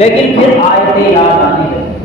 لیکن پھر آیتیں یاد آنے لگی،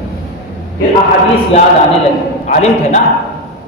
پھر احادیث یاد آنے لگی، عالم تھے نا،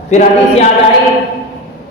پھر حدیث یاد آئی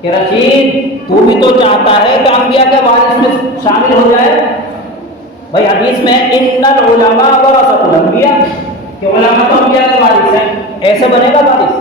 کہ رشید تو بھی تو چاہتا ہے کہ انبیاء کے وارث میں شامل ہو جائے۔ بھائی حدیث میں ان العلماء ورثۃ الانبیاء، کہ علماء تو انبیاء کے وارث ہیں، ایسے بنے گا وارث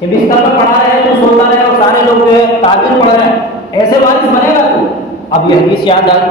کہ بستر پر پڑھا رہے تو سوتا رہے اور سارے لوگ تعبیر پڑھ رہے ہیں، ایسے وارث بنے گا تو؟ اب یہ حدیث یاد آئی،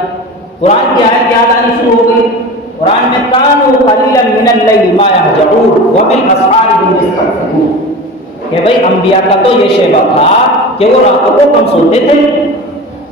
قرآن کی آیت یاد آنی شروع ہو گئی۔ قرآن میں کانوا قلیلا من اللیل ما یہجعون وبالاسحار هم یستغفرون، کہ بھائی انبیاء کا تو یہ شیبہ تھا کہ وہ راتوں کو کم سوتے تھے،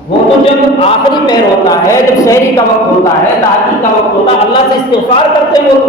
وہ تو جب آخری پہر ہوتا ہے، جب سحری کا وقت ہوتا ہے، تہجد کا وقت ہوتا ہے، اللہ سے استغفار کرتے ہیں وہ،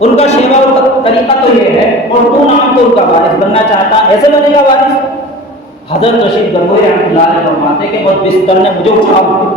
ان کا شیبہ ان کا طریقہ تو یہ ہے، اور تو نام تو ان کا وارث بننا چاہتا، ایسے بنے گا وارث؟ حضرت رشید گنگوئی رحمۃ اللہ علیہ فرماتے کہ بس بستر نے مجھے اٹھا دیا،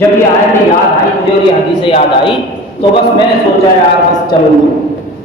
جب یہ آیتیں یاد آئی مجھے اور یہ حدیثیں یاد آئی تو بس میں نے سوچا یار بس چلو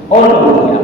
اور ہو گیا،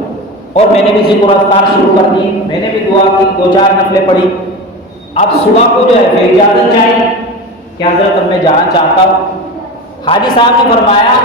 اور میں نے بھی ذکر اذکار شروع کر دی، میں نے بھی دعا کی، 2-4 نفلیں پڑھی۔ اب صبح کو جو ہے پھر اجازت چاہیے کہ حضرت اب میں جانا چاہتا ہوں۔ حاجی صاحب نے فرمایا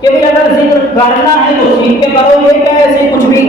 کہ بھائی اگر ذکر کرنا ہے تو سیکھ کے کرو، یہ کیا ایسے کچھ بھی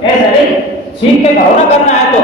ایسا نہیں، سیکھ کے کرو نہ کرنا ہے تو،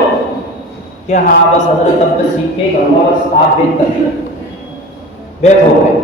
کہ ہاں بس حضرت اب بس سیکھ کے کروں گا، بس آپ بیت کر دیا، بیت ہو گئے۔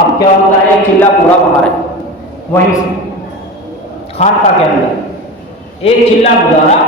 اب کیا ہوتا ہے، ایک چلہ پورا باہر ہے، وہیں سے خانقاہ کے اندر ایک چلہ گزارا۔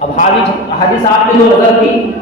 اب حاجی صاحب نے جو نظر کی،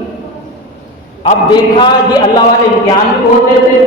اب دیکھا یہ اللہ والے امتحان بھی ہوتے تھے۔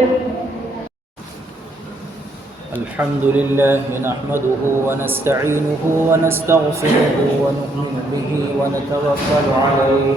الحمد لله نحمده ونستعينه ونستغفره ونؤمن به ونتوكل عليه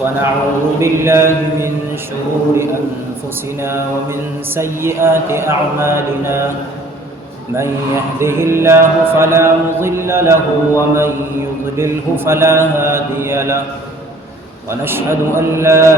ونعوذ بالله من شرور أنفسنا ومن سيئات أعمالنا، من يهده الله فلا مضل له ومن يضلله فلا هادي له، ونشهد أن لا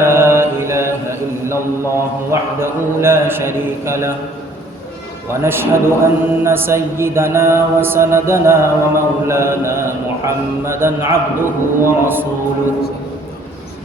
إله إلا الله وحده لا شريك له، ونشهد أن سيدنا وسندنا ومولانا محمدا عبده ورسوله،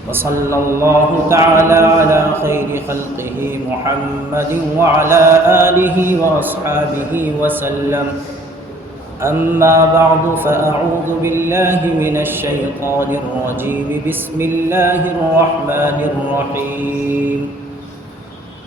وصلى الله تعالى على خير خلقه محمد وعلى آله وأصحابه وسلم، أما بعد فأعوذ بالله من الشيطان الرجيم، بسم الله الرحمن الرحيم،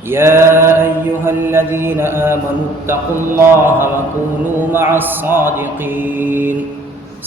يا أيها الذين آمنوا اتقوا الله وكونوا مع الصادقين،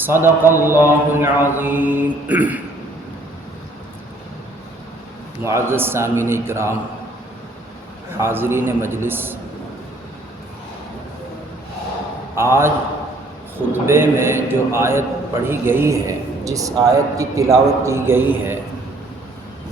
صدق الله العظيم۔ معزز سامعین کرام، حاضرین مجلس، آج خطبے میں جو آیت پڑھی گئی ہے، جس آیت کی تلاوت کی گئی ہے،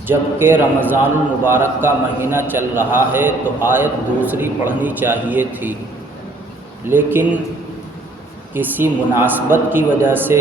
جبکہ رمضان المبارک کا مہینہ چل رہا ہے تو آیت دوسری پڑھنی چاہیے تھی، لیکن کسی مناسبت کی وجہ سے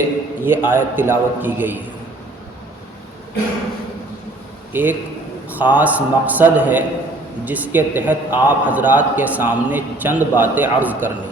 یہ آیت تلاوت کی گئی ہے۔ ایک خاص مقصد ہے جس کے تحت آپ حضرات کے سامنے چند باتیں عرض کرنی۔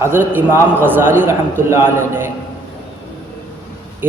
حضرت امام غزالی رحمۃ اللہ علیہ نے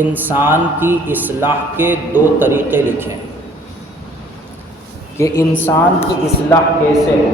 انسان کی اصلاح کے 2 طریقے لکھے ہیں کہ انسان کی اصلاح کیسے ہو۔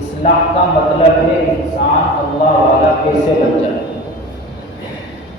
اصلاح کا مطلب ہے انسان اللہ والا کیسے بن جائے،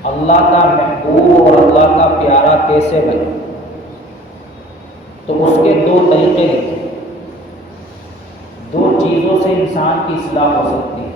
اللہ کا محبوب اور اللہ کا پیارا کیسے بنے۔ تو اس کے 2 طریقے لکھے، 2 چیزوں سے انسان کی اصلاح ہو سکتی ہے۔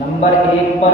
نمبر 1 پر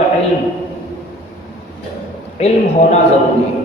علم ہونا ضروری ہے۔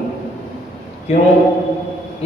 کیوں؟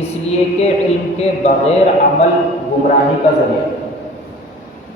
اس لیے کہ علم کے بغیر عمل گمراہی کا ذریعہ ہے۔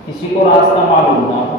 کسی کو راستہ معلوم نہ ہو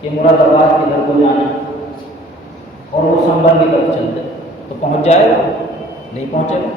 کہ مراد آباد کدھر کو جانا اور وہ سنبھل کی طرف چل جائے تو پہنچ جائے گا؟ نہیں پہنچے گا۔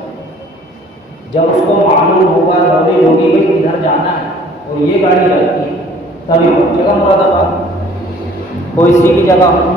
جب اس کو معلوم ہوگا، نالج ہوگی کہ کدھر جانا ہے اور یہ گاڑی جاتی ہے، تبھی پہنچے گا مراد آباد، کوئی سی بھی جگہ ہو۔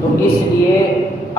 تو اس لیے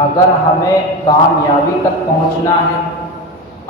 اگر ہمیں کامیابی تک پہنچنا ہے،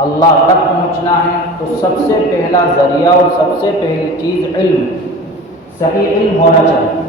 اللہ تک پہنچنا ہے، تو سب سے پہلا ذریعہ اور سب سے پہلی چیز علم، صحیح علم ہونا چاہیے۔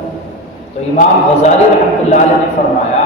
تو امام غزالی رحمۃ اللہ علیہ نے فرمایا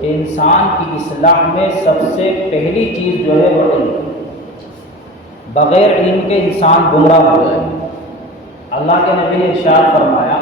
کہ انسان کی اصلاح میں سب سے پہلی چیز جو ہے وہ علم۔ بغیر علم کے انسان گمراہ ہو جائے۔ اللہ کے نبی نے ارشاد فرمایا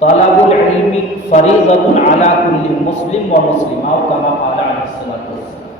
طلب العلم فریضۃ علی کل مسلم و مسلمہ کما قال علیہ الصلوۃ والسلام،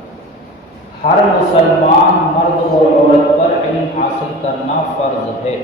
ہر مسلمان مرد اور عورت پر علم حاصل کرنا فرض ہے۔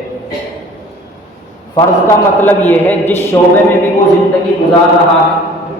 فرض کا مطلب یہ ہے جس شعبے میں بھی وہ زندگی گزار رہا ہے،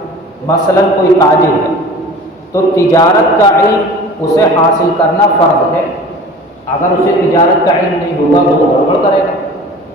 مثلا کوئی تاجر ہے تو تجارت کا علم اسے حاصل کرنا فرض ہے۔ اگر اسے تجارت کا علم نہیں ہوگا تو وہ گڑبڑ کرے گا،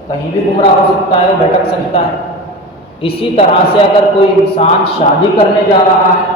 کہیں بھی گمراہ ہو سکتا ہے، وہ بھٹک سکتا ہے۔ اسی طرح سے اگر کوئی انسان شادی کرنے جا رہا ہے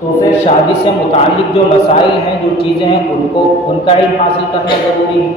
تو پھر شادی سے متعلق جو مسائل ہیں، جو چیزیں ہیں، ان کا علم حاصل کرنا ضروری ہے۔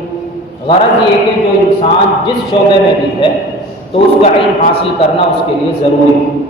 غرض یہ کہ جو انسان جس شعبے میں بھی ہے تو اس کا علم حاصل کرنا اس کے لیے ضروری ہے۔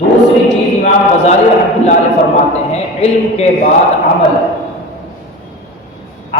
دوسری چیز امام غزالی رحمۃ اللہ علیہ فرماتے ہیں علم کے بعد عمل۔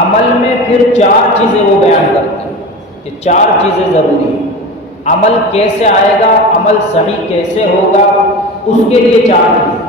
عمل میں پھر 4 چیزیں وہ بیان کرتے ہیں کہ 4 چیزیں ضروری ہیں۔ عمل کیسے آئے گا، عمل صحیح کیسے ہوگا، اس کے لیے 4 چیزیں۔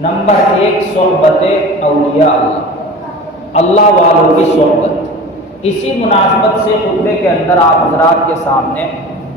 نمبر 1 صحبت اولیاء اللہ، اللہ والوں کی صحبت۔ اسی مناسبت سے خطبے کے اندر آپ حضرات کے سامنے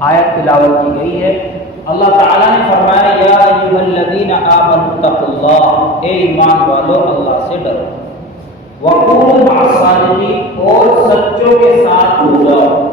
آیت تلاوت کی گئی ہے۔ اللہ تعالیٰ نے فرمایا یا ایھا الذین آمنوا اتقوا اللہ، اے ایمان والو اللہ سے ڈرو، وکونوا مع الصادقین، اور سچوں کے ساتھ ہو جاؤ،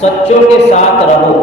سچوں کے ساتھ رہو۔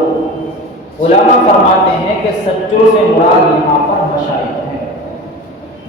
علماء فرماتے ہیں کہ سچوں سے مراد یہاں پر مشائخ ہیں،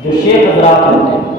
جو شیخ حضرات ہوتے ہیں۔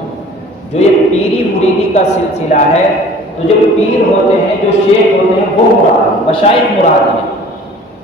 جو یہ پیری مریدی کا سلسلہ ہے تو جو پیر ہوتے ہیں، جو شیخ ہوتے ہیں، وہ مراد ہیں، مشائخ مراد ہیں۔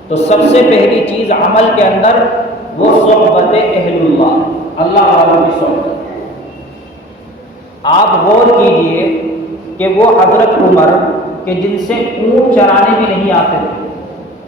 تو سب سے پہلی چیز عمل کے اندر وہ صحبت اہل اللہ، اللہ والوں کی صحبت۔ آپ غور کیجئے کہ وہ حضرت عمر کہ جن سے اونٹ چرانے بھی نہیں آتے تھے،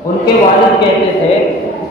ان کے والد کہتے تھے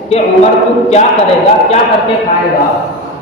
کہ عمر تو کیا کرے گا، کیا کر کے کھائے گا،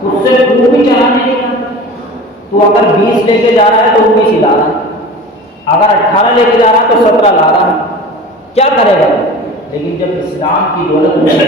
اس سے اونٹ بھی چرانے نہیں آتا۔ تو اگر 20 لے کے جا رہا ہے تو 19 ہی لا رہا ہے، اگر 18 لے کے جا رہا ہے تو 17 لا رہا ہے، کیا کرے گا؟ لیکن جب اسلام کی دولت میں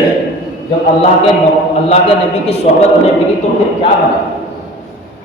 جب اللہ کے نبی کی صحبت ہونے لگی تو پھر کیا بنا؟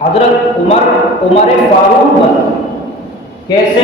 حضرت عمر فاروق بنا۔ کیسے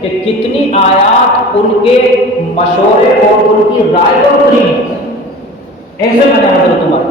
کہ کتنی آیات ان کے مشورے اور ان کی رائے پر اتری، ایسے بنے حضرت عمر۔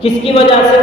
کس کی وجہ سے؟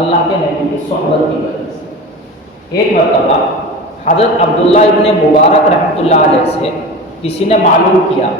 اللہ کے نبی کی صحبت کی وجہ سے۔ ایک مرتبہ حضرت عبداللہ ابن مبارک رحمۃ اللہ علیہ سے کسی نے معلوم کیا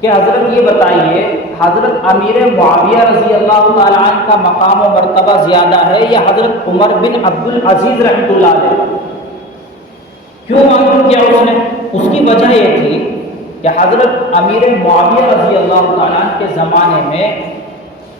کہ حضرت یہ بتائیے حضرت امیر معاویہ رضی اللہ تعالیٰ عنہ کا مقام و مرتبہ زیادہ ہے یا حضرت عمر بن عبد العزیز رحمۃ اللہ علیہ؟ کیوں معلوم کیا اس نے؟ اس کی وجہ یہ تھی کہ حضرت امیر معاویہ رضی اللہ تعالیٰ عنہ کے زمانے میں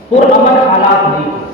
پرامن حالات نہیں تھے،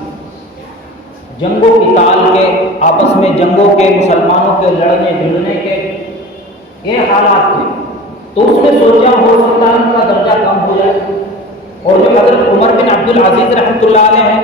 جنگ و قتال کے، آپس میں جنگوں کے، مسلمانوں کے لڑنے بھڑنے کے یہ حالات تھے۔ تو اس نے سوچا ہو سکتا ہے ان کا درجہ کم ہو جائے، اور جو حضرت عمر بن عبد العزیز رحمۃ اللہ علیہ ہیں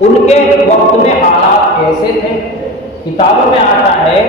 ان کے وقت میں حالات ایسے تھے، کتابوں میں آتا ہے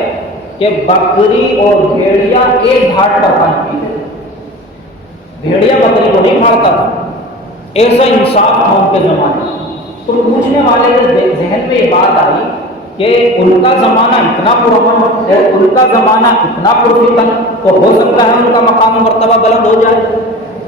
کہ بکری اور بھیڑیا ایک گھاٹ پر پانی پیتے تھے، بھیڑیا بکری کو نہیں کھاتا تھا، ایسا انصاف تھا ان کے زمانے میں۔ تو پوچھنے والے کے ذہن میں یہ بات آئی کہ ان کا زمانہ اتنا پرامن ہے، ان کا زمانہ اتنا پرفتن، تو ہو سکتا ہے ان کا مقام و مرتبہ بلند ہو جائے۔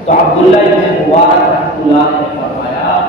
تو عبداللہ ابن مبارک رحمۃ اللہ نے فرمایا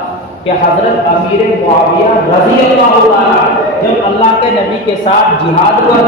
کہ حضرت امیر معاویہ رضی اللہ عنہ جب اللہ کے نبی کے ساتھ جہاد پر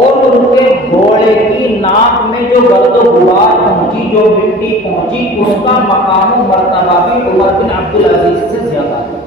اور ان کے گھوڑے کی ناک میں جو گرد و غبار پہنچی، جو مٹی پہنچی، اس کا مقام و مرتبہ بھی عمر بن عبد العزیز سے زیادہ ہے۔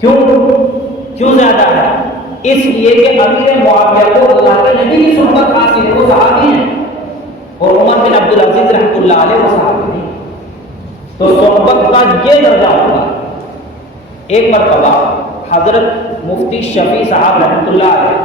کیوں زیادہ ہے؟ اس لیے کہ امیر معاویہ کو اللہ کے نبی کی صحبت حاصل ہے، وہ صحابی ہیں، اور عمر بن عبد العزیز رحمۃ اللہ علیہ وہ صحابی نہیں۔ تو صحبت کا یہ درجہ ہوگا۔ ایک مرتبہ حضرت مفتی شفیع صاحب رحمۃ اللہ علیہ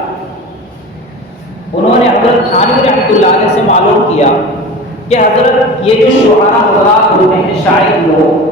انہوں نے حضرت تھانوی رحمۃ اللہ علیہ سے معلوم کیا کہ حضرت یہ جو شعراء حضرات ہوتے ہیں، شاعر لوگ،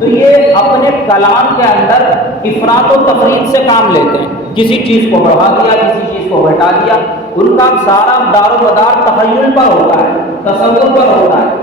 تو یہ اپنے کلام کے اندر افراط و تفریط سے کام لیتے ہیں، کسی چیز کو بڑھا دیا، کسی چیز کو گھٹا دیا، ان کا سارا دار و مدار تخیل پر ہوتا ہے، تصور پر ہوتا ہے۔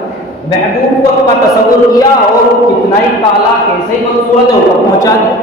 محبوب وقت کا تصور کیا اور کتنا ہی کالا کیسے ہی خوبصورت ہے اوپر پہنچا دیا۔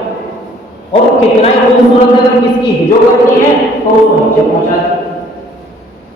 اور کتنا ہی خوبصورت ہے، اگر کس کی ہجو کرنی ہے تو اس کو نیچے پہنچا دیا۔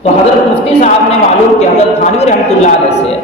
تو حضرت مفتی صاحب نے معلوم کیا، حضرت تھانوی رحمۃ اللہ علیہ سے،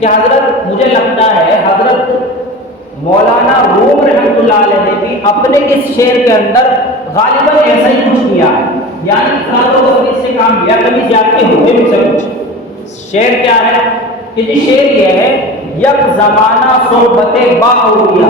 کہ حضرت مجھے لگتا ہے حضرت مولانا روم رحمۃ اللہ علیہ نے بھی اپنے اس شعر کے اندر غالباً ایسا ہی کچھ کیا ہے، یعنی افراد و تفریق سے کام لیا، کبھی زیادتی ہوئے بھی سے کچھ۔ شعر کیا ہے کہ جی شعر یہ ہے، یک زمانہ صحبت با اولیا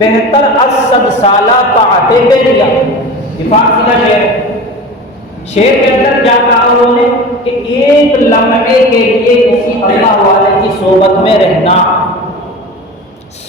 بہتر از صد سالہ طاعت بیریا۔ یہ فارسی کا شعر ہے۔ شعر کے اندر کیا کہا انہوں نے کہ ایک لمحے کے لیے کسی اللہ والے کی صحبت میں رہنا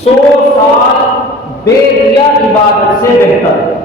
100 سال بے ریا عبادت سے بہتر ہے۔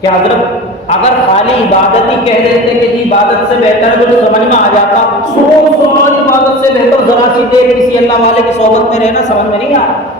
کہ حضرت اگر خالی عبادت ہی کہہ دیتے کہ جی عبادت سے بہتر ہے تو سمجھ میں آ جاتا، 100 سال عبادت سے بہتر ذرا سی دیر کسی اللہ والے کی صحبت میں رہنا سمجھ میں نہیں آ رہا۔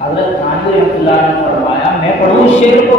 حضرت تھانوی رحمۃ اللہ نے فرمایا، میں پڑھوں اس شعر کو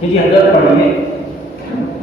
کہ جی حضرت پڑھیے۔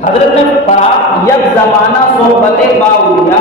حضرت نے پڑھا، یک زمانہ صحبت باولیا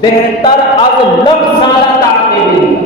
بہتر از لکھ سالہ طاعت بیریا۔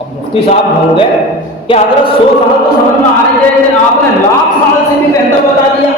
اب مفتی صاحب بھول گئے کہ حضرت 100 سال تو سمجھ میں آ رہی ہے، لیکن آپ نے 1,00,000 سال سے بھی بہتر بتا دیا۔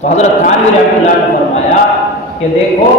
تو حضرت تھانوی رحمۃ اللہ نے فرمایا کہ دیکھو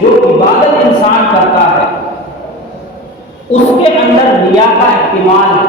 جو عبادت انسان کرتا ہے اس کے اندر ریا کا احتمال ہے،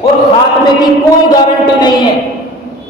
اور خاتمے کی کوئی گارنٹی نہیں ہے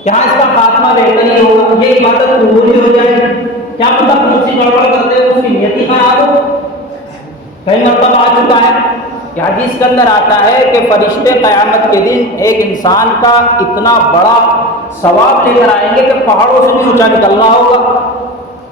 کہ ہاں اس کا خاتمہ بہتر ہی ہوگا، یہ عبادت قبول ہی ہو جائے۔ کیا پتہ کون سی گڑبڑ کرتے ہیں اس کی نیت ہی خراب ہو۔ کئی مرتبہ آ چکا ہے کہ حدیث کے اندر آتا ہے کہ فرشتے قیامت کے دن ایک انسان کا اتنا بڑا ثواب لے کر آئیں گے کہ پہاڑوں سے بھی اونچا نکل رہا ہوگا،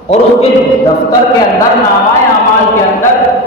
اور اس کے دفتر کے اندر نامہ اعمال کے اندر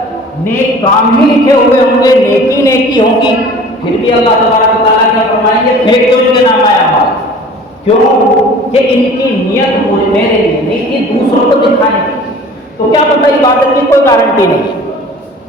نیک کام ہی لکھے ہوئے ہوں گے، نیکی نیکی ہوں گی، پھر بھی اللہ تبارک و تعالیٰ کیا فرمائیں گے، پھینک دو ان کے نامہ اعمال۔ کیوں کہ ان کی نیت مجھ میرے لیے نہیں تھی، دوسروں کو دکھانے کی۔ تو کیا پتہ عبادت کی کوئی گارنٹی نہیں۔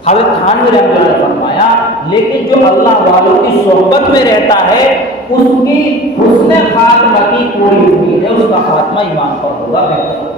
حضرت تھانوی رحمۃ اللہ نے فرمایا لیکن جو اللہ والوں کی صحبت میں رہتا ہے اس کی حسن خاتمہ کی پوری امید ہے، اس کا خاتمہ ایمان پر ہوگا، بہتر ہوگا،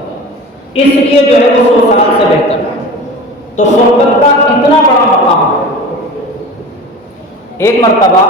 اس لیے جو ہے وہ 100 سال سے بہتر ہے۔ تو صحبت کا اتنا بڑا مقام ہے۔ ایک مرتبہ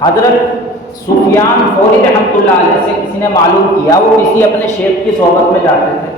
حضرت سفیان ثوری رحمۃ اللہ علیہ سے کسی نے معلوم کیا، وہ کسی اپنے شیخ کی صحبت میں جاتے تھے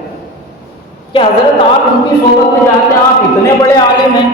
کہ حضرت آپ ان کی صحبت میں جاتے ہیں، آپ اتنے بڑے عالم ہیں،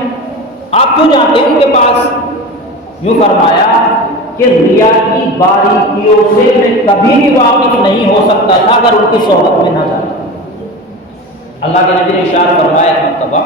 آپ کیوں جاتے ہیں ان کے پاس؟ یوں فرمایا کہ ریا کی باریکیوں سے میں کبھی بھی واقف نہیں ہو سکتا تھا اگر ان کی صحبت میں نہ جاتا۔ اللہ کے نبی نے ارشاد فرمایا ایک مرتبہ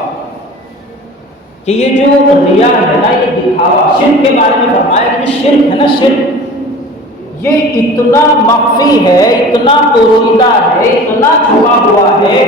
کہ یہ جو ریا ہے نا، یہ دکھاوا، شرک کے بارے میں فرمایا کہ جو شرک ہے نا، شرک یہ اتنا مخفی ہے، اتنا پوشیدہ ہے، اتنا چھپا ہوا ہے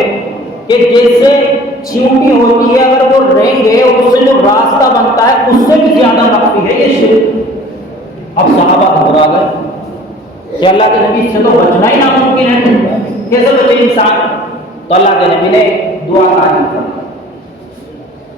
کہ جیسے چیونٹی ہوتی ہے، اگر وہ رہیں گے اس سے جو راستہ بنتا ہے اس سے بھی زیادہ مخفی ہے یہ شرک۔ اب صحابہ گھبرا گئے کہ اللہ کے نبی اس سے تو بچنا ہی ناممکن ہے، کیسے بچے انسان؟ تو اللہ کے نبی نے دعا تعلیم کی۔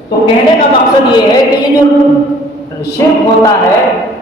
تو کہنے کا مقصد یہ ہے کہ یہ جو شرک ہوتا ہے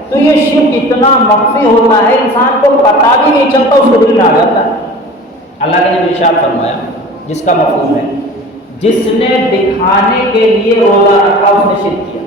تو یہ شرک اتنا مخفی ہوتا ہے، انسان کو پتہ بھی نہیں چلتا، اس کو دل میں آ جاتا ہے۔ اللہ کے نبی ارشاد فرمایا جس کا مفہوم ہے جس نے دکھانے کے لیے روزہ رکھا اس نے شرک کیا،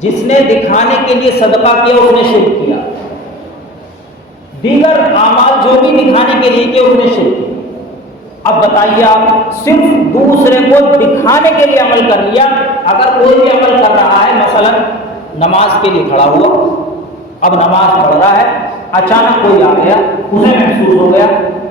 جس نے دکھانے کے لیے صدقہ کیا اس نے شرک کیا، دیگر اعمال جو بھی دکھانے کے لیے کیا اس نے شرک کیا۔ اب بتائیے آپ صرف دوسرے کو دکھانے کے لیے عمل کر لیا، اگر کوئی بھی عمل کر رہا ہے، مثلا نماز کے لیے کھڑا ہوا، اب نماز پڑھ رہا ہے، اچانک کوئی آ گیا، اسے محسوس ہو گیا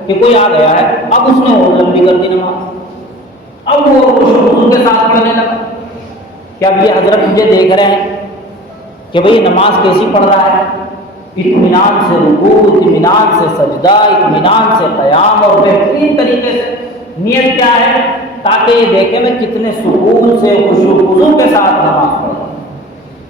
کہ کوئی آ گیا ہے، اب اس نے اور لمبی کر دی نماز، اب وہ خشوع کے ساتھ کرنے لگا کہ اب یہ حضرت مجھے دیکھ رہے ہیں کہ بھئی نماز کیسی پڑھ رہا ہے، اطمینان سے رکوع، اطمینان سے سجدہ، اطمینان سے قیام، اور بہترین طریقے سے نیت کیا ہے تاکہ یہ دیکھے میں کتنے سکون سے خشوع خضوع کے ساتھ نماز پڑھ رہا ہوں۔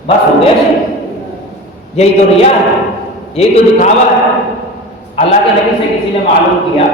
بس ہو گیا شرک۔ یہی تو ریا ہے، یہی تو دکھاوا ہے۔ اللہ کے نبی سے کسی نے معلوم کیا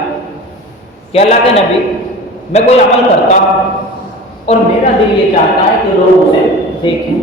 کہ اللہ کے نبی میں کوئی عمل کرتا ہوں اور میرا دل یہ چاہتا ہے کہ لوگ اسے دیکھیں۔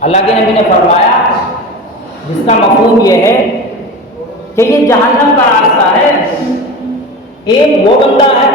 اللہ کے نبی نے فرمایا جس کا مفہوم یہ ہے کہ یہ جہنم کا راستہ ہے۔ ایک وہ بندہ ہے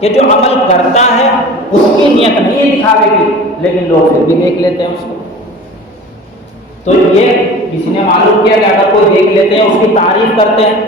کہ جو عمل کرتا ہے اس کی نیت نہیں ہے دکھاوے کی، لیکن لوگ پھر بھی دیکھ لیتے ہیں اس کو۔ تو یہ کسی نے معلوم کیا کہ اگر کوئی دیکھ لیتے ہیں اس کی تعریف کرتے ہیں.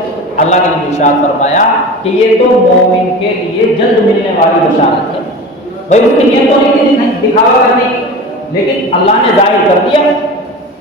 اللہ کے نبی ارشاد فرمایا کہ یہ تو مومن کے لیے جلد ملنے والی بشارت ہے. بھائی اس کی نیت تو نہیں تھی دکھاوا کرنے کی، لیکن اللہ نے ظاہر کر دیا،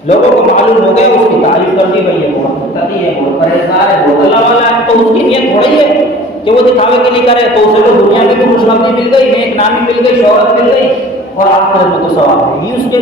لوگوں کو معلوم ہو گیا، اس کی تعریف کر دی. بھائی یہ بہت متقی ہے، بہت پرہیزگار ہے، بہت اللہ والا ہے. تو اس کی نیت تھوڑی ہے کہ وہ دکھاوے کے لیے کرے، تو اسے تو دنیا میں بھی خوشخبری مل گئی، نیک نامی مل گئی، شہرت مل گئی، اور آخرت میں تو ثواب ہے ہی اس کے.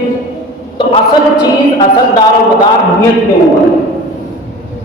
تو اصل چیز، اصل دار و مدار نیت کے اوپر ہے.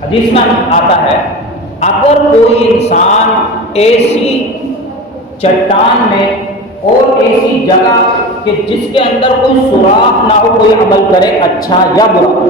حدیث میں آتا ہے اگر کوئی انسان ایسی چٹان میں اور ایسی جگہ کہ جس کے اندر کوئی سوراخ نہ ہو، کوئی عمل کرے اچھا یا برا،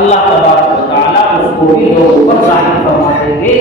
اللہ تبارک و تعالیٰ اس کو بھی لوگوں پر ظاہر فرما دیں گے.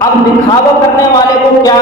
اب دکھاوا کرنے والے کو کیا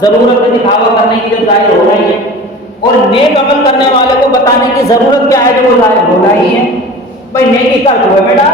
ضرورت ہے دکھاوا کرنے کی جب ظاہر ہو رہی ہے، اور نیک عمل کرنے والے کو بتانے کی ضرورت کیا ہے کہ وہ ظاہر ہونا ہی ہے. بھائی نیکی کر تو ہے بیٹا،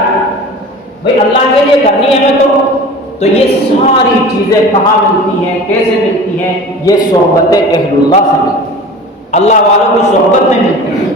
بھائی اللہ کے لیے کرنی ہے ہمیں. تو یہ ساری چیزیں کہاں ملتی ہیں، کیسے ملتی ہیں؟ یہ صحبت اہل اللہ سے ملتی ہیں، اللہ والوں کی صحبت میں ملتی ہیں.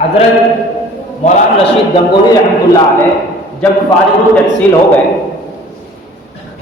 حضرت مولانا رشید گنگوہی رحمۃ اللہ علیہ جب فارغ التحصیل ہو گئے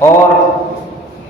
اور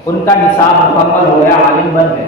ان کا نصاب مکمل ہو گیا، عالم بن گئے،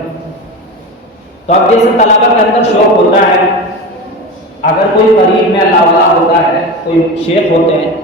تو اب جیسے طلبہ کے اندر شوق ہوتا ہے، اگر کوئی قریب میں اللہ والا ہوتا ہے، کوئی شیخ ہوتے ہیں،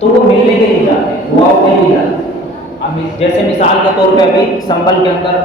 تو وہ ملنے کے لیے جاتے ہیں، دعاؤں کے لیے جاتے ہیں. جیسے مثال کے طور پہ ابھی سنبل کے اندر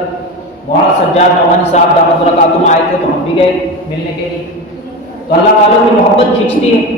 مولانا سجاد نعمانی صاحب دامت برکاتہم آئے تھے، تو ہم بھی گئے ملنے کے لیے. تو اللہ والوں کی محبت کھینچتی ہے.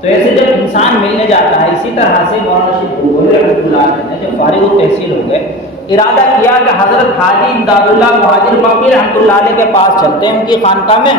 تو ایسے جب انسان ملنے جاتا ہے، اسی طرح سے مولانا رشید گنگوہی رحمۃ اللہ علیہ نے جب فارغ التحصیل ہو گئے، ارادہ کیا کہ حضرت حاجی امداد اللہ مہاجر باقی رحمۃ اللہ علیہ کے پاس چلتے ہیں، ان کی خانقاہ میں،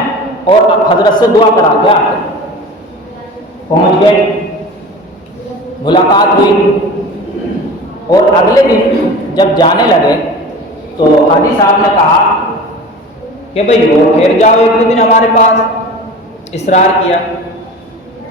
اور حضرت سے دعا کرا کے آتے ہیں. پہنچ گئے، ملاقات ہوئی، اور اگلے دن جب جانے لگے تو حاجی صاحب نے کہا کہ بھئی وہ ٹھہر جاؤ ایک دو دن ہمارے پاس. اصرار کیا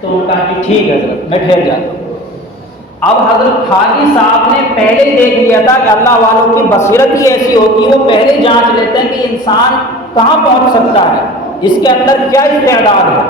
تو انہوں نے کہا کہ ٹھیک ہے حضرت میں ٹھہر جاتا ہوں. اب حضرت حاجی صاحب نے پہلے ہی دیکھ لیا تھا کہ اللہ والوں کی بصیرت ہی ایسی ہوتی ہے، وہ پہلے جانچ لیتے ہیں کہ انسان کہاں پہنچ سکتا ہے، اس کے اندر کیا استعداد ہے،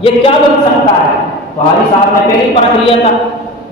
یہ کیا بن سکتا ہے. تو حاجی صاحب نے پہلے ہی پرکھ لیا تھا.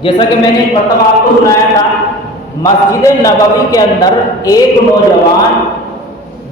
جیسا کہ میں نے ایک مرتبہ آپ کو سنایا تھا، مسجد نبوی کے اندر ایک نوجوان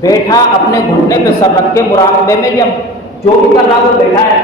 بیٹھا اپنے گھٹنے پہ سر رکھ کے مراقبے میں، جب جو بھی کر رہا وہ بیٹھا ہے،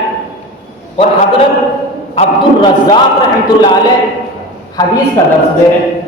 اور حضرت عبد الرزاق رحمۃ اللہ علیہ حدیث کا درس دے رہے ہیں.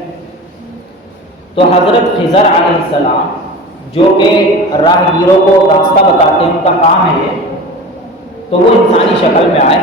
تو حضرت خضر علیہ السلام جو کہ راہگیروں کو راستہ بتاتے ہیں، ان کا کام ہے یہ، تو وہ انسانی شکل میں آئے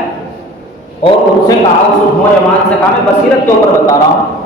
اور ان سے کہا، اس نوجوان سے کہا، میں بصیرت کے اوپر بتا رہا ہوں،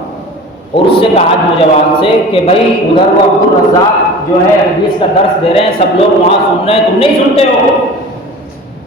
اور اس سے کہا نوجوان سے کہ بھائی ادھر وہ عبد الرزاق جو ہے حدیث کا درس دے رہے ہیں، سب لوگ وہاں سن رہے ہیں، تم نہیں سنتے ہو؟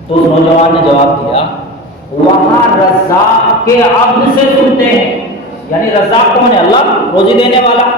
تو اس نوجوان نے جواب دیا، وہاں رزاق کے عبد سے سنتے ہیں. یعنی رزاق کون ہے؟ اللہ روزی دینے والا.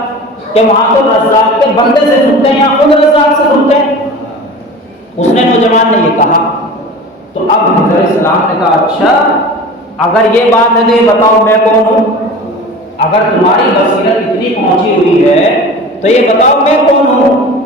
کہ وہاں تو رزاق کے بندے سے سنتے ہیں یا خود رزاق سے سنتے ہیں؟ اس نے نوجوان نے یہ کہا. تو اب حضرت علیہ السلام نے کہا اچھا اگر یہ بات ہے تو یہ بتاؤ میں کون ہوں؟ اگر تمہاری بصیرت اتنی پہنچی ہوئی ہے تو یہ بتاؤ میں کون ہوں؟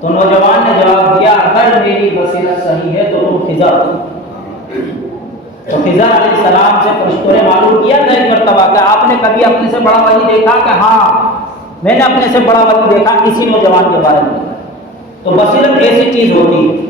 تو نوجوان نے جواب دیا، اگر میری بصیرت صحیح ہے تو تم خضر ہو. تو خضر علیہ السلام سے فرشتوں نے معلوم کیا تھا ایک مرتبہ کہ آپ نے کبھی اپنے سے بڑا ولی دیکھا؟ کہ ہاں میں نے اپنے سے بڑا ولی دیکھا اسی نوجوان کے بارے میں. تو بصیرت ایسی چیز ہوتی ہے.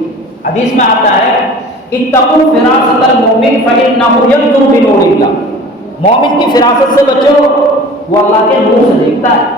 حدیث میں آتا ہے اتقوا فراست المؤمن فإنه ينظر بنور اللہ. مومن کی فراست سے بچو، وہ اللہ کے نور سے دیکھتا ہے،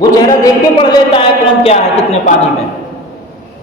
وہ چہرہ دیکھ کے پڑھ لیتا ہے کون کیا ہے کتنے پانی میں.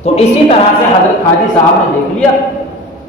تو اسی طرح سے حضرت حاجی صاحب نے دیکھ لیا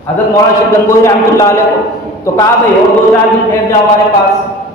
حضرت مولانا رشید گنگوہی رحمۃ اللہ علیہ کو. تو کہا بھائی اور دو چار دن ٹھہر جاؤ ہمارے پاس.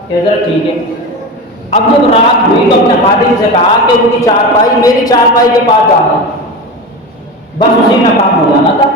کہ حضرت ٹھیک ہے. اب جب رات ہوئی تو اپنے خادم سے کہا کہ ان کی چارپائی میری چارپائی کے پاس جانا، بس اسی میں کام ہو جانا تھا.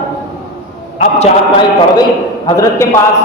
اب چارپائی پڑ گئی حضرت کے پاس.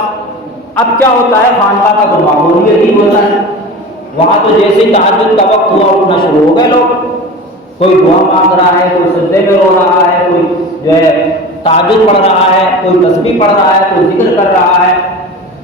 اب کیا ہوتا ہے، خانقاہ کا تو معمول ہی عجیب ہوتا ہے. وہاں تو جیسے ہی تہجد کا وقت ہوا اٹھنا شروع ہو گئے لوگ. کوئی دعا مانگ رہا ہے، کوئی سجدے میں رو رہا ہے، کوئی جو ہے تہجد پڑھ رہا ہے، کوئی تسبیح پڑھ رہا ہے، کوئی ذکر کر رہا ہے.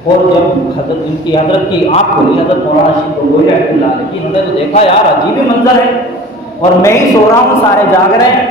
اور جب حضرت کی آنکھ کھلی، حضرت مولانا رشید گنگوہی رحمۃ اللہ علیہ کی، انہوں نے تو دیکھا یار عجیب ہی منظر ہے، اور میں ہی سو رہا ہوں، سارے جاگ رہے ہیں،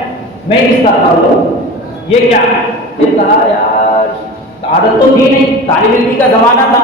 میں کس طرح کروں، یہ کیا؟ یہ کہا یار عادت تو تھی نہیں، طالب علمی کا زمانہ تھا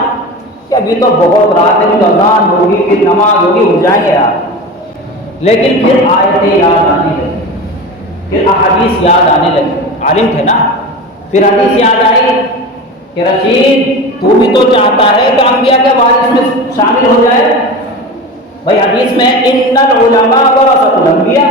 کہ ابھی تو بہت رات ہے، اذان ہوگی پھر نماز ہوگی، اٹھ جائیں گے یار. لیکن پھر آیتیں یاد آنے لگی، پھر احادیث یاد آنے لگی. عالم تھے نا. پھر حدیث یاد آئی کہ رشید تو بھی تو چاہتا ہے کہ انبیاء کے وارث میں شامل ہو جائے. بھائی حدیث میں ان العلماء ورثۃ الانبیاء،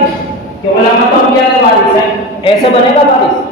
کہ علماء تو انبیاء کے وارث ہیں. ایسے بنے گا وارث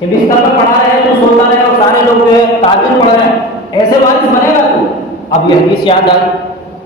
کہ بستر پر پڑھا رہے تو سوتا رہے اور سارے لوگ جو ہے تعبیر پڑھ رہے ہیں، ایسے وارث بنے گا تو؟ اب یہ حدیث یاد آئی،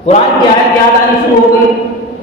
قرآن کی آیت یاد آنی شروع ہو گئی.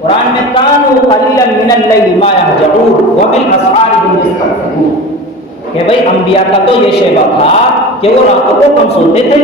قرآن میں کانوا قلیلا من اللیل ما یہجعون وبالاسحار هم یستغفرون، کہ بھائی انبیاء کا تو یہ شیبہ تھا کہ وہ راتوں کو کم سوتے تھے.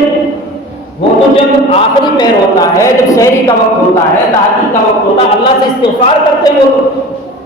وہ تو جب آخری پہر ہوتا ہے، جب سحری کا وقت ہوتا ہے، تہجد کا وقت ہوتا ہے، اللہ سے استغفار کرتے ہیں. وہ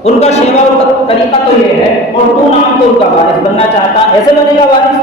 ان کا شیبہ، ان کا طریقہ تو یہ ہے، اور تو نام تو ان کا وارث بننا چاہتا، ایسے بنے گا وارث؟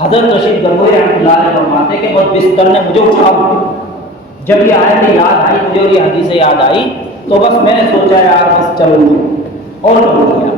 حضرت رشید گنگوئی رحمۃ اللہ علیہ فرماتے کہ بس بستر نے مجھے اٹھا دیا. جب یہ آیتیں یاد آئی مجھے اور یہ حدیثیں یاد آئی تو بس میں نے سوچا یار بس چلو اور پڑھ لیا.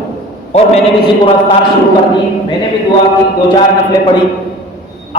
اور میں نے بھی ذکر اذکار شروع کر دی، میں نے بھی دعا کی، 2-4 نفلیں پڑھی.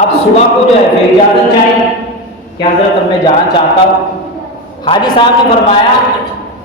اب صبح کو جو ہے پھر اجازت چاہیے کہ حضرت میں جانا چاہتا ہوں. حاجی صاحب نے فرمایا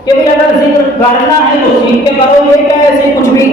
کہ بھائی اگر ذکر کرنا ہے تو سیکھ کے کرو، یہ کیا ایسے کچھ بھی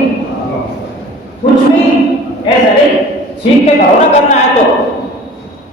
ایسا نہیں، سیکھ کے کرو نہ کرنا ہے تو.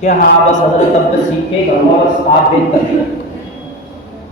کہ ہاں بس حضرت اب بس سیکھ کے کروں، بس آپ بیت کر دیا،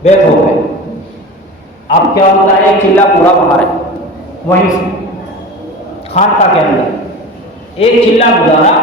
بیت ہو گئے. اب کیا ہوتا ہے، ایک چلہ پورا باہر ہے وہیں سے خانقاہ کے اندر ایک چلہ گزارا.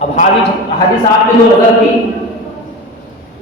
اب حاجی صاحب نے جو نظر کی،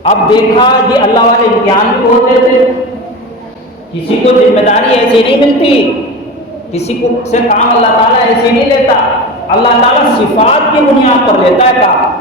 اب دیکھا یہ اللہ والے امتحان بھی ہوتے تھے. کسی کو ذمہ داری ایسی نہیں ملتی، کسی کو سے کام اللہ تعالیٰ ایسے نہیں لیتا. اللہ تعالیٰ صفات کی بنیاد پر لیتا ہے کام.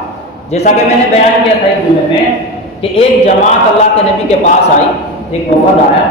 جیسا کہ میں نے بیان کیا تھا ایک جملے میں کہ ایک جماعت اللہ کے نبی کے پاس آئی، ایک وفد آیا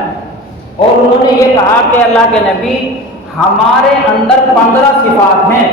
اور انہوں نے یہ کہا کہ اللہ کے نبی ہمارے اندر 15 صفات ہیں.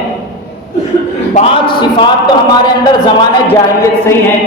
5 صفات تو ہمارے اندر زمانہ جاہلیت سے ہی ہیں،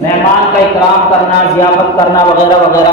مہمان کا اکرام کرنا، ضیافت کرنا وغیرہ وغیرہ.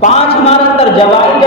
5 ہمارے اندر جواب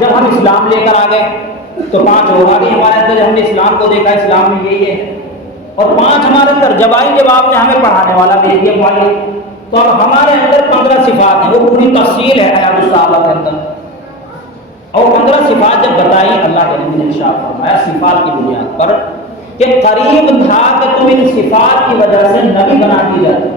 جب ہم اسلام لے کر آ گئے تو 5 اور آ گئی ہمارے اندر، جب ہم نے اسلام کو دیکھا اسلام میں یہی ہے. اور 5 ہمارے اندر جب آپ نے ہمیں پڑھانے والا بھیج دیا معلم. تو اب ہمارے اندر 15 صفات ہیں، وہ پوری تفصیل ہے حیات الصحابہ کے اندر. اور 15 صفات جب بتائی اللہ کے نبی نے ارشاد فرمایا صفات کی بنیاد پر کہ قریب تھا کہ تم ان صفات کی وجہ سے نبی بنا دی جاتی.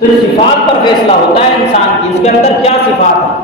تو صفات پر فیصلہ ہوتا ہے انسان کی، اس کے اندر کیا صفات ہیں.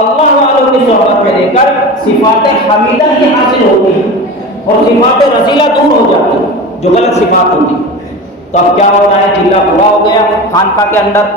اللہ والوں کی صحبت میں لے کر صفات حمیدہ ہی حاصل ہوتی ہیں اور صفات رذیلہ دور ہو جاتی ہیں جو غلط صفات ہوتی ہیں. تو اب کیا ہوتا ہے، چلہ پورا ہو گیا خانقاہ کے اندر.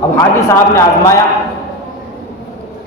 اب حاجی صاحب نے آزمایا.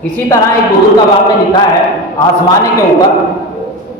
اسی طرح ایک بزرگ کا واقعہ لکھا ہے آزمانے کے اوپر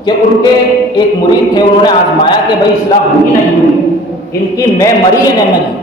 کہ ان کے ایک مرید تھے، انہوں نے آزمایا کہ بھائی اصلاح ہوئی نہیں ہوئی، ان کی میں مری ہے نہیں مری.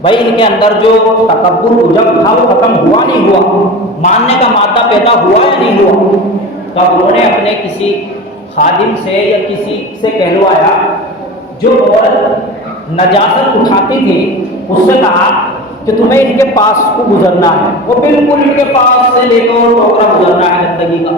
بھائی ان کے اندر جو تکبر عجب تھا وہ ختم ہوا نہیں ہوا، ماننے کا مادہ پیدا ہوا یا نہیں ہوا. تب انہوں نے اپنے کسی خادم سے یا کسی سے کہلوایا جو عورت نجاست اٹھاتی تھی، اس سے کہا کہ تمہیں ان کے پاس کو گزرنا ہے. وہ بالکل ان کے پاس سے لے کر ٹوکرا گزرنا ہے زندگی کا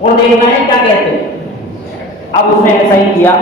اور دیکھنا ہے کیا کہتے ہیں. اب اس نے ایسا ہی کیا،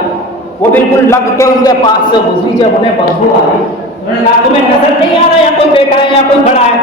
وہ بالکل لگ کے ان کے پاس سے گزری. جب انہیں بدبو آئی انہوں نے کہا تمہیں نظر نہیں آ رہا ہے یا کوئی بیٹھا ہے یا کوئی کھڑا ہے،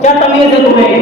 کیا تمیز ہے تمہیں،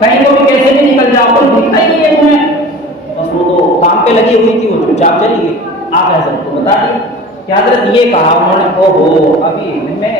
کہیں کو بھی کیسے بھی نکل جاؤ، کوئی دکھتا ہی نہیں ہے تمہیں. بس وہ تو کام پہ لگی ہوئی تھی، وہ چپ چاپ چلی گئی. آپ حضرت کو بتا دیں کہ حضرت یہ کہا انہوں نے، او ہو ابھی میں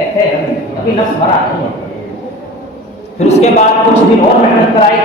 ابھی نفس مرا نہیں ہے. پھر اس کے بعد کچھ دن اور محنت کرائی.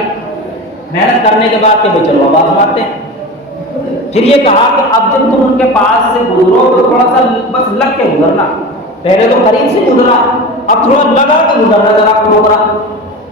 محنت کرنے کے بعد کہ بھائی چلو اب آزماتے ہیں. پھر یہ کہا کہ اب جب تم ان کے پاس سے گزرو تو تھوڑا سا بس لگ کے گزرنا. پہلے تو قریب سے گزرا، اب تھوڑا لگا کے گزرنا ذرا ٹوکرا.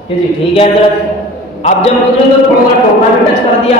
کہ جی ٹھیک ہے حضرت. اب جب گزرے تو تھوڑا سا ٹوکرا بھی ٹچ کر دیا.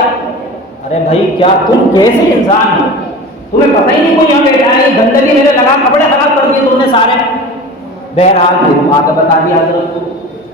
ارے بھائی کیا تم کیسے انسان ہو، تمہیں پتہ ہی نہیں کوئی یہاں بیٹھا ہے، گندگی میرے لگا، کپڑے خراب کر دیے تم نے سارے. بہرحال پھر آ کے بتا دیا حضرت کو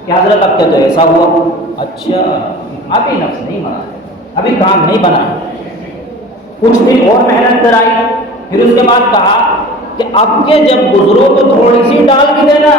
کہ حضرت اب کے تو ایسا ہوا. اچھا ابھی نفس نہیں مرا، ابھی کام نہیں بنا. کچھ دن اور محنت کرائی. پھر اس کے بعد کہا کہ اب کے جب گزرو تو تھوڑی سی ڈال بھی دینا،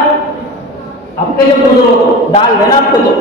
اب کے جب گزرو تو ڈال دینا اب کے. تو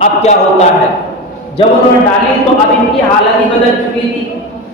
اب کیا ہوتا ہے، جب انہوں نے ڈالی تو اب ان کی حالت ہی بدل چکی تھی.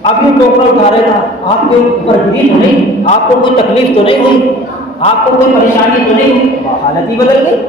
اب یہ ٹوکرا اٹھا رہے گا، آپ کے اوپر گری تو نہیں، آپ کو کوئی تکلیف تو نہیں ہوئی، آپ کو کوئی پریشانی تو نہیں ہوئی، حالت ہی بدل گئی۔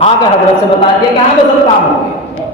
آ کے حضرت سے بتا دیا کہ ہاں بس کام ہو گیا،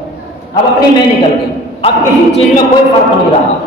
اب اپنی میں نکل گئی، اب کسی چیز میں کوئی فرق نہیں رہا،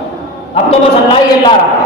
اب تو بس اللہ ہی اللہ رہا۔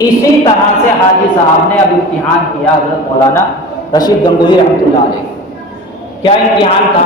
اسی طرح سے حاجی صاحب نے اب امتحان کیا حضرت مولانا رشید گنگوہی رحمۃ اللہ علیہ۔ کیا امتحان تھا؟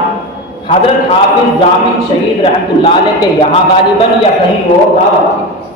حضرت حافظ جامع شہید رحمۃ اللہ علیہ کے یہاں غالباً یا کہیں اور دعوت تھی۔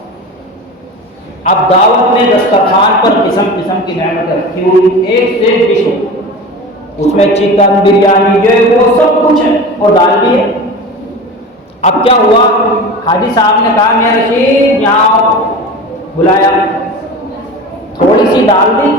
اب دعوت میں دسترخوان پر قسم قسم کی نعمتیں رکھی ہوئی، ایک سے ایک ڈش ہو، اس میں چکن بریانی یہ وہ سب کچھ ہے اور دال بھی ہے۔ اب کیا ہوا، حاجی صاحب نے کہا میاں رشید یہاں آؤ، بلایا، تھوڑی سی دال دی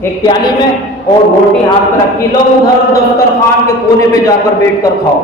ایک پیالی میں اور روٹی ہاتھ میں رکھی، لو ادھر دسترخوان کے کونے پہ جا کر بیٹھ کر کھاؤ۔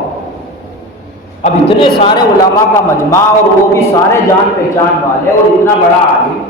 اب اتنے سارے علماء کا مجمع اور وہ بھی سارے جان پہچان والے اور اتنا بڑا عالم،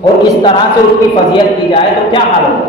اور اس طرح سے اس کی فضیلت کی جائے تو کیا حال ہوگا؟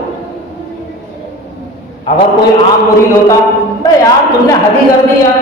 اگر کوئی عام مرید ہوتا تو یار تم نے حد ہی کر دی یار،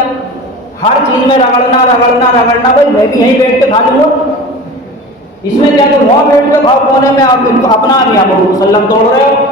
ہر چیز میں رگڑنا رگڑنا رگڑنا، بھائی میں بھی یہیں بیٹھ کے کھا لوں گا، اس میں کیا کہ وہاں بیٹھ کے کھاؤ کونے میں، آپ اپنا بھی آپ مسلم توڑ رہے ہو،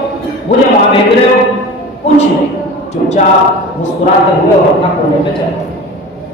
مجھے وہاں بھیج رہے ہو، کچھ نہیں، چپ چاپ مسکراتے ہوئے اور اپنا کونے پہ چلے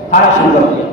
کھانا شروع کر دیا۔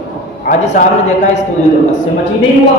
حاجی صاحب نے دیکھا اس کو تو بس سے مچی نہیں ہوا،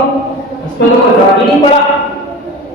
اس پہ تو کوئی فرق ہی نہیں پڑا،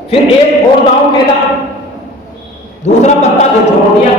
پھر ایک اور داؤں کھیلا، دوسرا پتا کو چھوڑ دیا،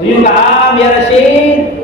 یوں کہا میاں رشید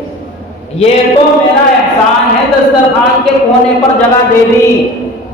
یہ تو میرا احسان ہے دسترخوان کے کونے پر جگہ دے دی،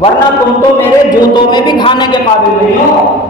ورنہ تم تو میرے جوتوں میں بھی کھانے کے قابل نہیں ہو۔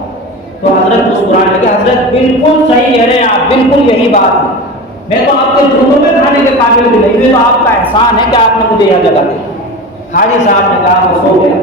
تو حضرت مسکرانے لگے، حضرت بالکل صحیح کہہ رہے ہیں آپ، بالکل یہی بات ہے، میں تو آپ کے جوتوں میں کھانے کے قابل بھی نہیں ہوئی، تو آپ کا احسان ہے کہ آپ نے مجھے یہ جگہ دی۔ حاجی صاحب نے کہا وہ سو گیا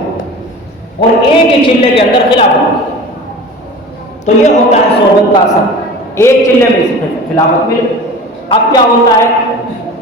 اور ایک ہی چلے کے اندر خلافت ملی۔ تو یہ ہوتا ہے صحبت کا اثر، ایک چلے میں خلافت مل۔ اب کیا ہوتا ہے،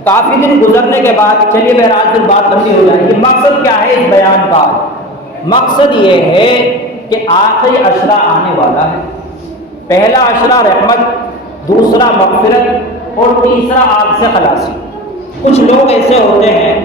کافی دن گزرنے کے بعد، چلیے بہرحال پھر بات لمبی ہو جائے گی، مقصد کیا ہے اس بیان کا؟ مقصد یہ ہے کہ آخری عشرہ آنے والا ہے، پہلا عشرہ رحمت، دوسرا مغفرت اور تیسرا آگ سے خلاصی۔ کچھ لوگ ایسے ہوتے ہیں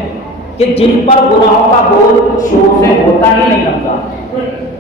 کہ جن پر گناہوں کا بوجھ شروع سے ہوتا ہی نہیں لگتا،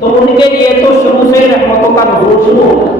تو ان کے لیے تو شروع سے رحمتوں کا نزول شروع ہوتا ہے۔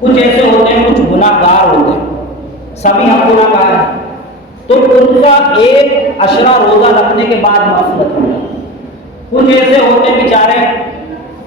کچھ ایسے ہوتے ہیں، کچھ گناہ گار ہوتے ہیں، سبھی ہم گناہ گار ہیں، تو ان کا ایک عشرہ روزہ رکھنے کے بعد مغفرت ہو جائے۔ کچھ ایسے ہوتے ہیں بیچارے،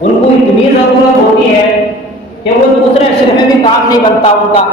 ان کو اتنی ضرورت ہوتی ہے کہ وہ دوسرے عشرے میں بھی کام نہیں بنتا ان کا،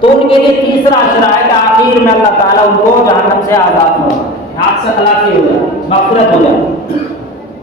تو ان کے لیے تیسرا عشرہ ہے کہ آخر میں اللہ تعالیٰ ان کو جہنم سے آزاد ہو، آگ سے خلاصی ہو جائے، مغفرت ہو جائے۔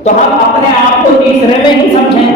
تو ہم اپنے آپ کو تیسرے میں ہی سمجھیں،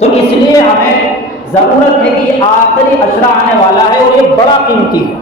تو اس لیے ہمیں ضرورت ہے کہ یہ آخری عشرہ آنے والا ہے اور یہ بڑا قیمتی ہے،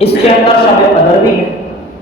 اس کے اندر شب قدر بھی ہے،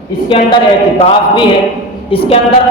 اس کے اندر اعتکاف بھی ہے، اس کے اندر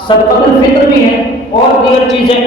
صدقۃ الفطر بھی ہے اور دیگر چیزیں۔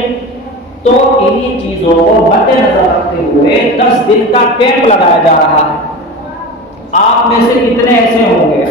تو انہی چیزوں کو مد نظر رکھتے ہوئے 10 دن کا کیمپ لگایا جا رہا ہے۔ آپ میں سے کتنے ایسے ہوں گے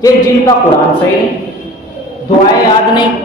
کہ جن کا قرآن صحیح نہیں، دعائیں یاد نہیں،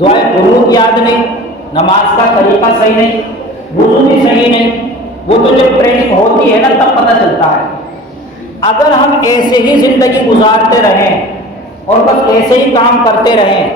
دعائیں قنوت یاد نہیں، نماز کا طریقہ صحیح نہیں، وضو بھی صحیح نہیں، وہ تو جب ٹریننگ ہوتی ہے نا تب پتہ چلتا ہے۔ اگر ہم ایسے ہی زندگی گزارتے رہیں اور بس ایسے ہی کام کرتے رہیں،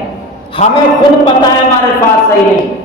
ہمیں خود پتہ ہے ہمارے پاس صحیح نہیں،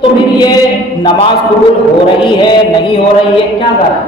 تو پھر یہ نماز قبول ہو رہی ہے نہیں ہو رہی ہے کیا کریں؟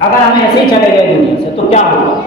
اگر ہم ایسے ہی چلے گئے دنیا سے تو کیا ہوگا؟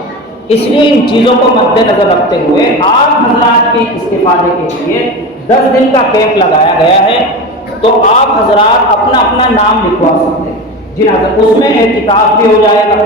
اس لیے ان چیزوں کو مد نظر رکھتے ہوئے آپ حضرات کے استفادے کے لیے 10 دن کا کیمپ لگایا گیا ہے، تو آپ حضرات اپنا اپنا نام لکھوا سکتے ہیں جی حضرت، اس میں اعتکاف بھی ہو جائے گا۔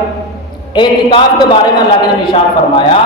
اعتکاف کے بارے میں اللہ نے ارشاد فرمایا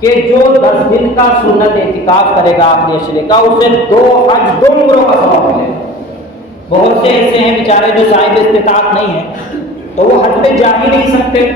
کہ جو 10 دن کا سنت اعتکاف کرے گا اپنے عشرے کا، اسے 2 حج 2 عمروں کا ثواب ملے گا۔ بہت سے ایسے ہیں بیچارے جو صاحب استطاعت نہیں ہیں تو وہ حج پہ جا ہی نہیں سکتے،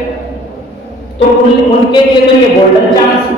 تو ان کے لیے تو یہ گولڈن چانس ہے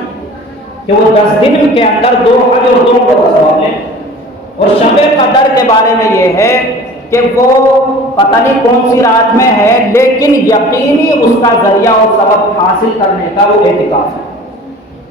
کہ وہ 10 دن کے اندر 2 حج اور 2 عمروں کا ثواب لیں۔ اور شب قدر کے بارے میں یہ ہے کہ وہ پتہ نہیں کون سی رات میں ہے، لیکن یقینی اس کا ذریعہ اور سبب حاصل کرنے کا وہ اعتکاف ہے۔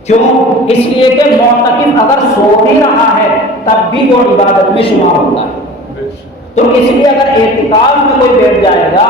کیوں؟ اس لیے کہ معتکف اگر سو بھی رہا ہے تب بھی وہ عبادت میں شمار ہوتا ہے، تو اس لیے اگر اعتکاف میں کوئی بیٹھ جائے گا،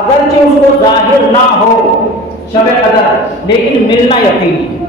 اگرچہ اس کو ظاہر نہ ہو شب قدر لیکن ملنا یقینی ہے،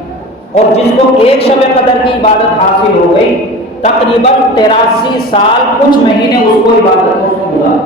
اور جس کو ایک شب قدر کی عبادت حاصل ہو گئی تقریباً 83 سال کچھ مہینے اس کو عبادت میں اس کو گزار،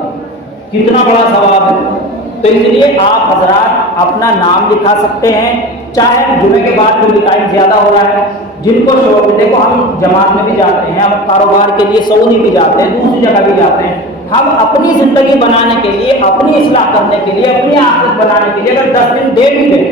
کتنا بڑا ثواب ہے۔ تو اس لیے آپ حضرات اپنا نام لکھا سکتے ہیں، چاہے جمعے کے بعد جو ٹائم زیادہ ہو رہا ہے، جن کو شوق ہے، دیکھو ہم جماعت میں بھی جاتے ہیں، ہم کاروبار کے لیے سعودی بھی جاتے ہیں، دوسری جگہ بھی جاتے ہیں، ہم اپنی زندگی بنانے کے لیے، اپنی اصلاح کرنے کے لیے، اپنی آخرت بنانے کے لیے اگر 10 دن دے بھی دیں،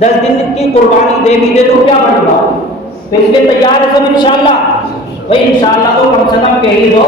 10 دن کی قربانی دے بھی دے تو کیا بڑی بات ہے؟ تو اس لیے تیار ہے سب انشاءاللہ؟ بھائی انشاءاللہ تو کم سے کم کہہ ہی دو،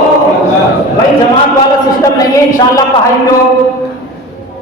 بھائی جماعت والا سسٹم نہیں ہے انشاءاللہ کہا ہی دو،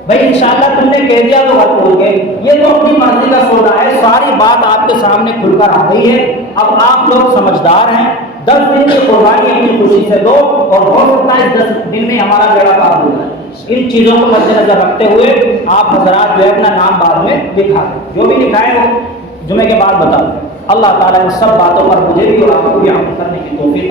بھائی انشاءاللہ تم نے کہہ دیا تو بات ہو گئے، یہ تو اپنی مرضی کا سودا ہے، ساری بات آپ کے سامنے کھل کر آ گئی ہے، اب آپ لوگ سمجھدار ہیں، 10 دن کی قربانی اپنی خوشی سے دو، اور ہو سکتا ہے 10 دن میں ہمارا بیڑا پار ہو جائے۔ ان چیزوں کو مد نظر رکھتے ہوئے آپ حضرات جو ہے اپنا نام بعد میں لکھا دیں، جو بھی لکھائے وہ جمعے کے بعد بتا دیں۔ اللہ تعالیٰ ان سب باتوں پر مجھے بھی اور آپ کو بھی عمل کرنے کی توفیق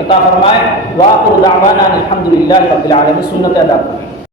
عطا فرمائے۔ وآخر دعوانا الحمد للہ رب العالمین۔ سنت ادا کریں۔